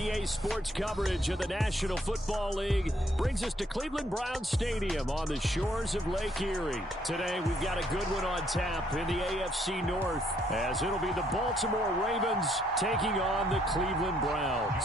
EA Sports coverage of the National Football League brings us to Cleveland Browns Stadium on the shores of Lake Erie. Today, we've got a good one on tap in the AFC North, as it'll be the Baltimore Ravens taking on the Cleveland Browns.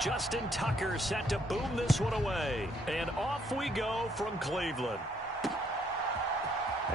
Justin Tucker set to boom this one away. And off we go from Cleveland.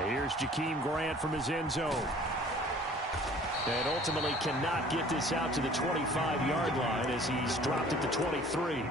Here's Jakeem Grant from his end zone. And ultimately cannot get this out to the 25-yard line as he's dropped at the 23.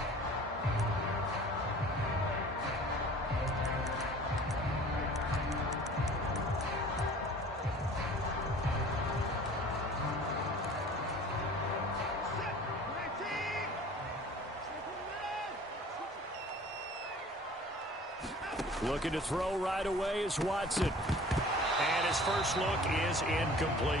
Looking to throw right away is Watson. And his first look is incomplete.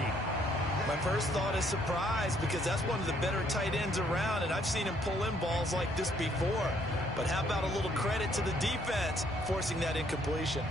My first thought is surprise, because that's one of the better tight ends around, and I've seen him pull in balls like this before. But how about a little credit to the defense forcing that incompletion?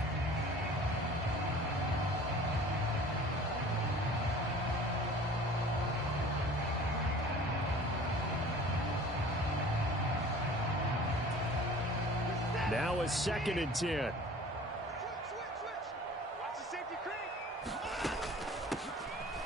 Now a 2nd and 10.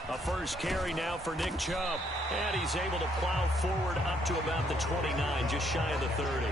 A first carry now for Nick Chubb. And he's able to plow forward up to about the 29, just shy of the 30.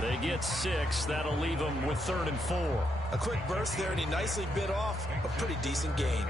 They get 6. That'll leave them with 3rd and 4. A quick burst there, and he nicely bit off a pretty decent gain.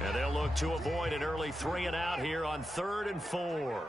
And they'll look to avoid an early 3-and-out here on 3rd and 4.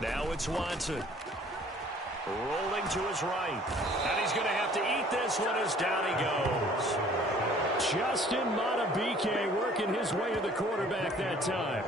Now it's Watson. Rolling to his right. And he's going to have to eat this one as down he goes. Justin Madubuike working his way to the quarterback that time.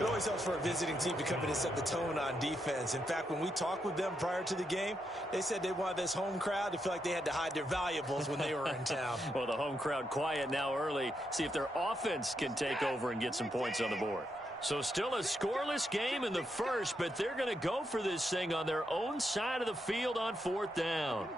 It always helps for a visiting team to come in and set the tone on defense. In fact, when we talked with them prior to the game, they said they wanted this home crowd to feel like they had to hide their valuables when they were in town. Well, the home crowd quiet now early. See if their offense can take over and get some points on the board. So still a scoreless game in the first, but they're going to go for this thing on their own side of the field on 4th down.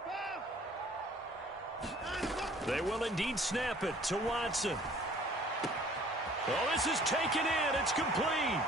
They will indeed snap it to Watson. Oh, this is taken in. It's complete.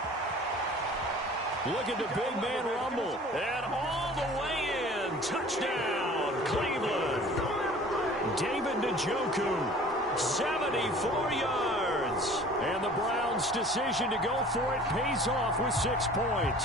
Look at the big man rumble. And all the way in. Touchdown, Cleveland. David Njoku, 74 yards. And the Browns' decision to go for it pays off with 6 points.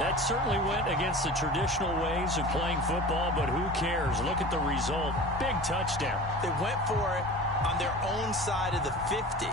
That certainly went against the traditional ways of playing football, but who cares? Look at the result. Big touchdown. They went for it on their own side of the 50.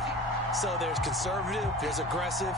So there's conservative, there's aggressive,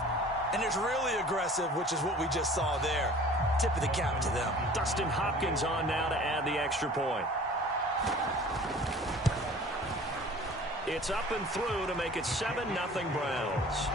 and there's really aggressive, which is what we just saw there. Tip of the cap to them. Dustin Hopkins on now to add the extra point. It's up and through to make it 7-0 Browns.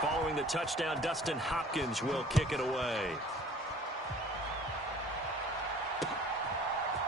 Following the touchdown, Dustin Hopkins will kick it away.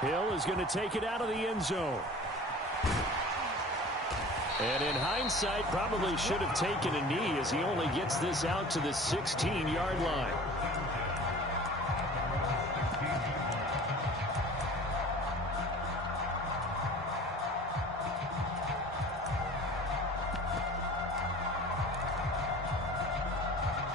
Hill is going to take it out of the end zone. And in hindsight, probably should have taken a knee as he only gets this out to the 16-yard line.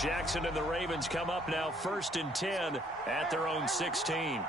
Jackson and the Ravens come up now 1st and 10 at their own 16.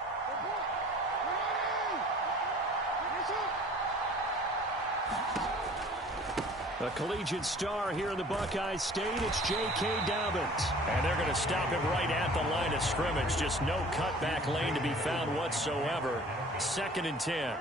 A collegiate star here in the Buckeye State, it's J.K. Dobbins. And they're going to stop him right at the line of scrimmage. Just no cutback lane to be found whatsoever. 2nd and 10.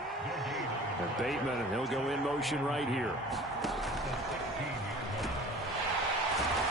And Bateman, he'll go in motion right here.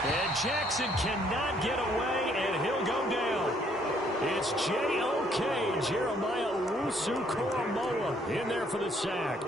And Jackson cannot get away, and he'll go down. It's J.O. Okay, Jeremiah Owusu-Koramoah in there for the sack.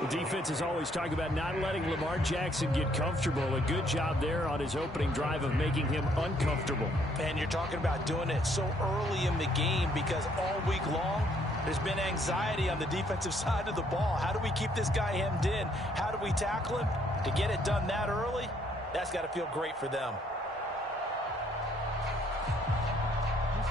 The defense is always talking about not letting Lamar Jackson get comfortable. A good job there on his opening drive of making him uncomfortable. And you're talking about doing it so early in the game because all week long, there's been anxiety on the defensive side of the ball. How do we keep this guy hemmed in? How do we tackle him? To get it done that early, that's got to feel great for them.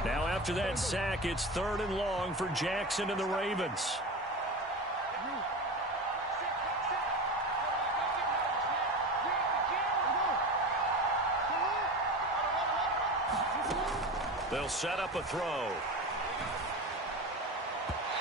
Now after that sack, it's 3rd and long for Jackson and the Ravens. They'll set up a throw.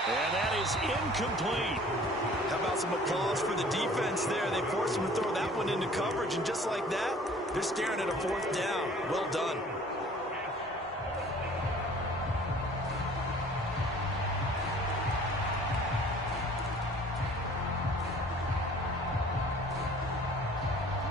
And that is incomplete. How about some applause for the defense there? They forced him to throw that one into coverage, and just like that, they're staring at a 4th down. Well done.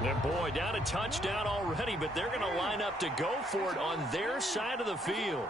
And boy, down a touchdown already, but they're going to line up to go for it on their side of the field.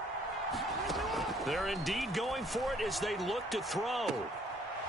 They're indeed going for it as they look to throw.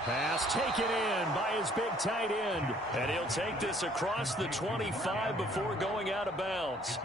Pass taken in by his big tight end. And he'll take this across the 25 before going out of bounds.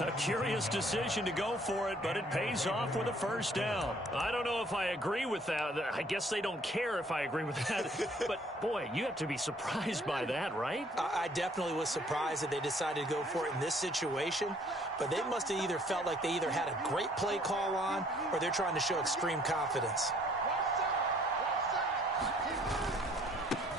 A curious decision to go for it, but it pays off with a 1st down. I don't know if I agree with that. I guess they don't care if I agree with that. But, boy, you have to be surprised by that, right? I definitely was surprised that they decided to go for it in this situation. But they must have either felt like they either had a great play call on or they're trying to show extreme confidence.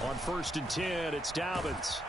On 1st and 10, it's Dobbins.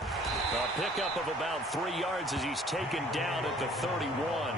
A pickup of about 3 yards as he's taken down at the 31.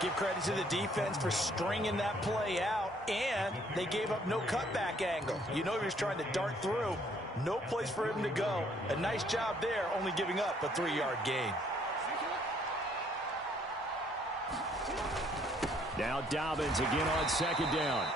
Give credit to the defense for stringing that play out, and they gave up no cutback angle. You know he was trying to dart through. No place for him to go. A nice job there, only giving up a 3-yard gain. Now Dobbins again on 2nd down.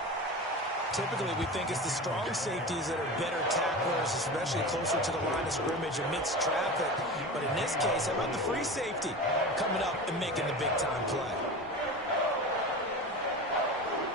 Typically, we think it's the strong safeties that are better tacklers, especially closer to the line of scrimmage amidst traffic. But in this case, how about the free safety coming up and making the big-time play?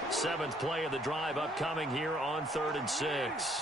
7th play of the drive upcoming here on 3rd and 6.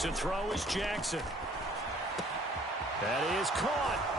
To throw is Jackson. That is caught.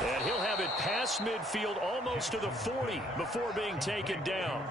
And he'll have it past midfield almost to the 40 before being taken down.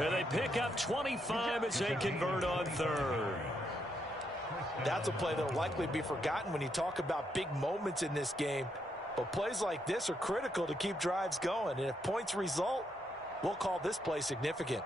And they pick up 25 as they convert on 3rd. That's a play that will likely be forgotten when you talk about big moments in this game. But plays like this are critical to keep drives going. And if points result, we'll call this play significant.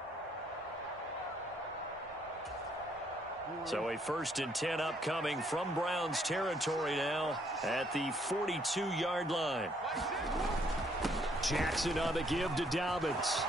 So a 1st and 10 upcoming from Browns territory now at the 42-yard line. Jackson on the give to Dobbins.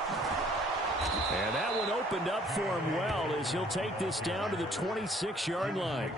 And that one opened up for him well as he'll take this down to the 26-yard line.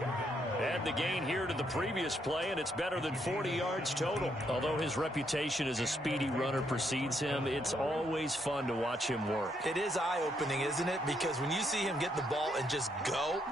Add the gain here to the previous play, and it's better than 40 yards total. Although his reputation as a speedy runner precedes him, it's always fun to watch him work. It is eye-opening, isn't it? Because when you see him get the ball and just go,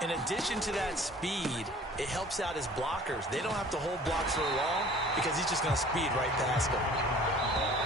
in addition to that speed, it helps out his blockers. They don't have to hold blocks for long because he's just going to speed right past them.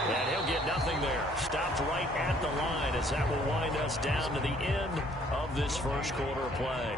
And he'll get nothing there. Stopped right at the line as that will wind us down to the end of this first quarter of play.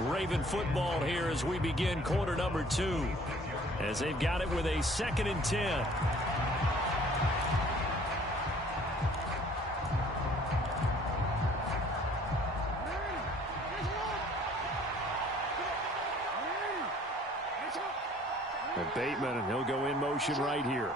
Raven football here as we begin quarter number 2. As they've got it with a 2nd and 10. And Bateman, and he'll go in motion right here.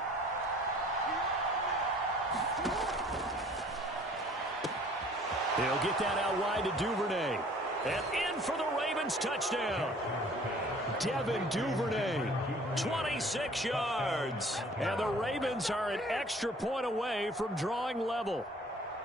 They'll get that out wide to Duvernay. And in for the Ravens touchdown. Devin Duvernay, 26 yards. And the Ravens are an extra point away from drawing level.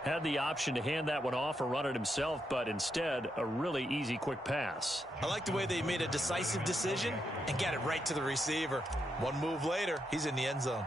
Had the option to hand that one off or run it himself, but instead, a really easy, quick pass. I like the way they made a decisive decision and got it right to the receiver. One move later, he's in the end zone.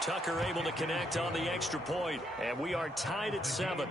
Tucker able to connect on the extra point, and we are tied at 7.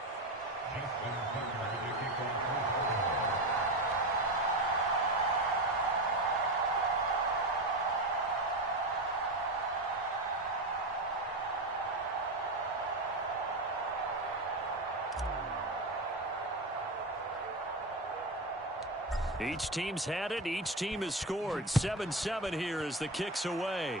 Each team's had it. Each team has scored. 7-7 here as the kick's away.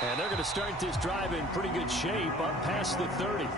And they're going to start this drive in pretty good shape up past the 30.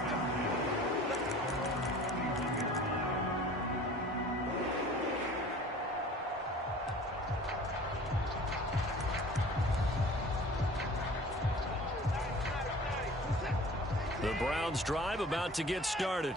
The Browns drive about to get started.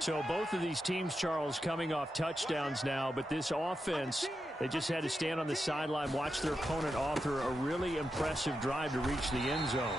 So both of these teams, Charles, coming off touchdowns now, but this offense, they just had to stand on the sideline, watch their opponent author a really impressive drive to reach the end zone.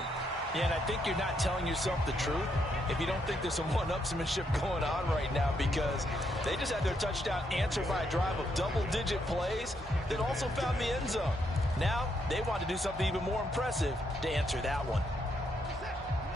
Yeah, and I think you're not telling yourself the truth if you don't think there's some one-upsmanship going on right now, because they just had their touchdown answered by a drive of double-digit plays that also found the end zone. Now they want to do something even more impressive to answer that one.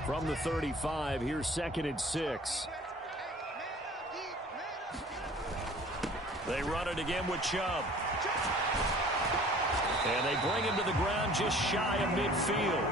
From the 35, here's 2nd and 6. They run it again with Chubb. And they bring him to the ground just shy of midfield.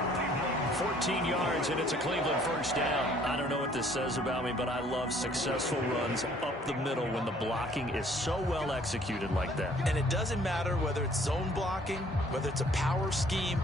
14 yards, and it's a Cleveland first down. I don't know what this says about me, but I love successful runs up the middle when the blocking is so well executed like that. And it doesn't matter whether it's zone blocking, whether it's a power scheme.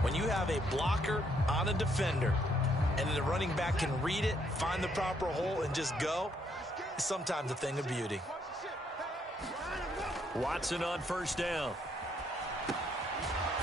When you have a blocker on a defender, and the running back can read it, find the proper hole, and just go, it's sometimes a thing of beauty. Watson on first down.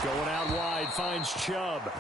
Going out wide, finds Chubb.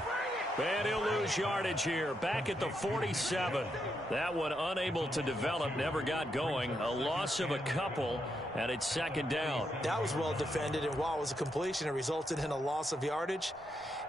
And he'll lose yardage here. Back at the 47. That one unable to develop, never got going. A loss of a couple, and it's 2nd down. That was well defended, and while it was a completion, it resulted in a loss of yardage.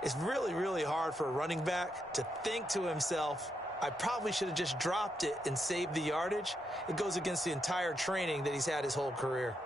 It's really, really hard for a running back to think to himself, I probably should have just dropped it and saved the yardage. It goes against the entire training that he's had his whole career.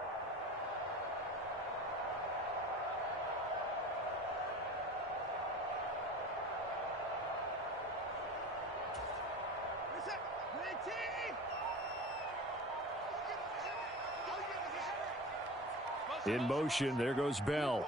In motion, there goes Bell.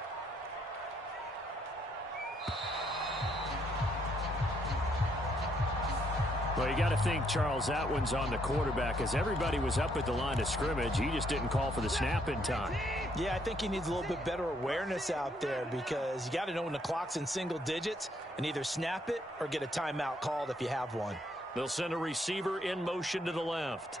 Well, you got to think, Charles, that one's on the quarterback, as everybody was up at the line of scrimmage. He just didn't call for the snap in time. Yeah, I think he needs a little bit better awareness out there, because you got to know when the clock's in single digits and either snap it or get a timeout called if you have one. They'll send a receiver in motion to the left.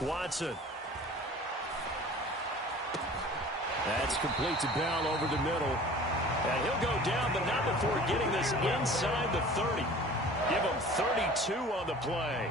Watson. That's complete to Bell over the middle. And he'll go down, but not before getting this inside the 30. Give him 32 on the play.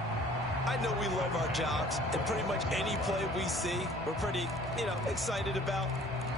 I know we love our jobs, and pretty much any play we see, we're pretty, excited about.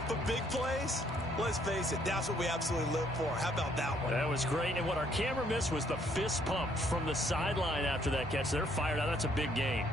But big plays, let's face it, that's what we absolutely live for. How about that one? That was great, and what our camera missed was the fist pump from the sideline after that catch. They're fired out. That's a big gain.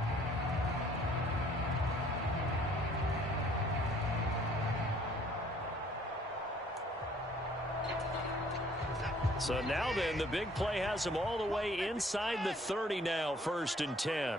So now then, the big play has them all the way inside the 30 now, 1st and 10.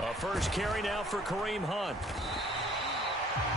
A first carry now for Kareem Hunt.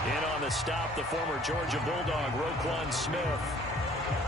In on the stop, the former Georgia Bulldog, Roquan Smith.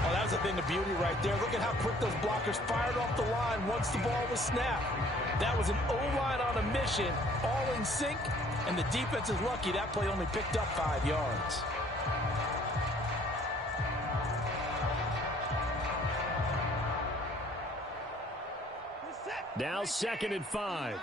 Oh, that was a thing of beauty right there. Look at how quick those blockers fired off the line once the ball was snapped. That was an O-line on a mission, all in sync, and the defense is lucky that play only picked up 5 yards. Now 2nd and 5.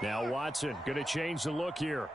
Now Watson going to change the look here.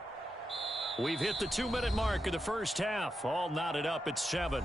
We've hit the 2-minute mark of the first half. All knotted up at 7.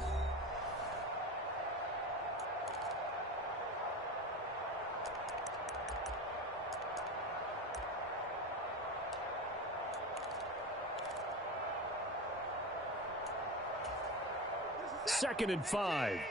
Second and 5. Here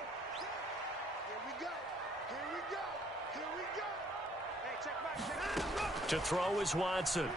we go. Hey, check back. To throw is Watson.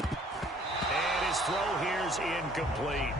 And his throw here is incomplete.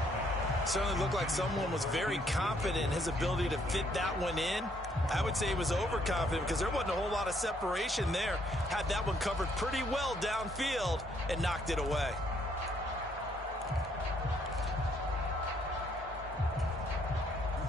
Certainly looked like someone was very confident in his ability to fit that one in. I would say he was overconfident because there wasn't a whole lot of separation there. Had that one covered pretty well downfield and knocked it away.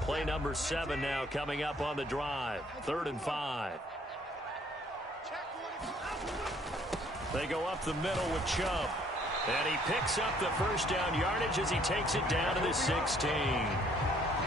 Play number 7 now coming up on the drive. 3rd and 5. They go up the middle with Chubb. And he picks up the first down yardage as he takes it down to the 16.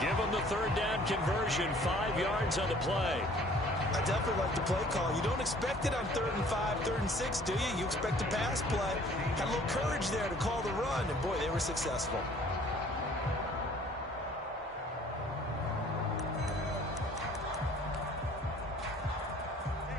Give him the 3rd down conversion, 5 yards on the play. I definitely like the play call. You don't expect it on 3rd and 5, 3rd and 6, do you? You expect a pass play. Had a little courage there to call the run, and boy, they were successful.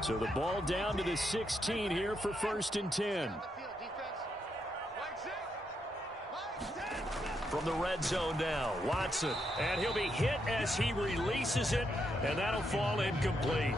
So the ball down to the 16 here for 1st and 10. From the red zone now, Watson. And he'll be hit as he releases it, and that'll fall incomplete.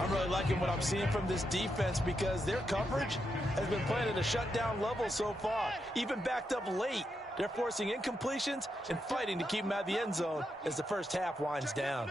I'm really liking what I'm seeing from this defense because their coverage has been playing at a shutdown level so far. Even backed up late, they're forcing incompletions and fighting to keep them out of the end zone as the first half winds down.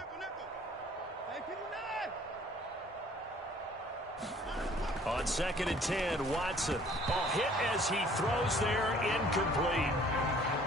On 2nd and 10, Watson. Ball hit as he throws there, incomplete.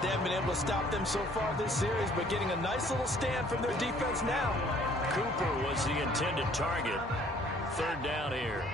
They haven't been able to stop them so far this series, but getting a nice little stand from their defense now. Cooper was the intended target. 3rd down here.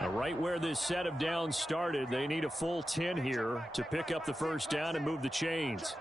Now right where this set of downs started, they need a full 10 here to pick up the first down and move the chains.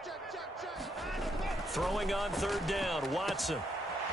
Throwing on 3rd down, Watson.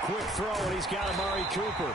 Quick throw, and he's got Amari Cooper.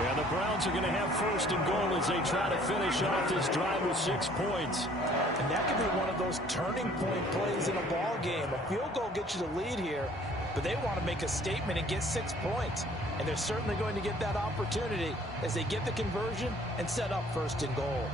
And the Browns are going to have 1st and goal as they try to finish off this drive with 6 points. And that could be one of those turning point plays in a ball game. A field goal gets you the lead here, but they want to make a statement and get 6 points. And they're certainly going to get that opportunity as they get the conversion and set up 1st and goal.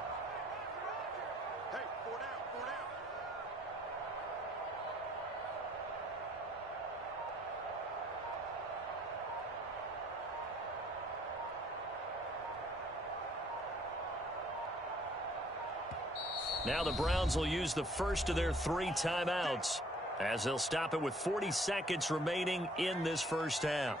Now the Browns will use the first of their 3 timeouts as they'll stop it with 40 seconds remaining in this first half.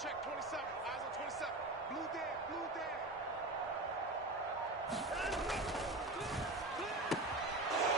Check 27. Eyes on 27. Blue there, blue there.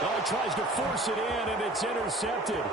Oh, he tries to force it in, and it's intercepted.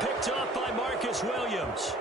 Picked off by Marcus Williams.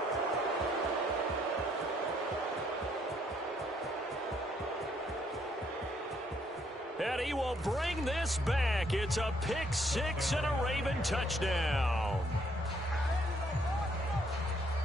And he will bring this back. It's a pick 6 and a Raven touchdown.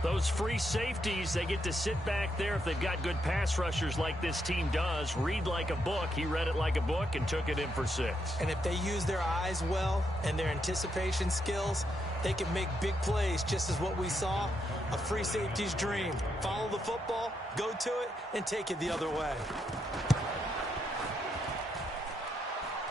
Those free safeties, they get to sit back there if they've got good pass rushers like this team does. Read like a book. He read it like a book and took it in for 6. And if they use their eyes well and their anticipation skills, they can make big plays, just as what we saw. A free safety's dream. Follow the football, go to it, and take it the other way.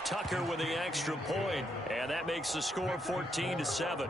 Tucker with the extra point, and that makes the score 14-7.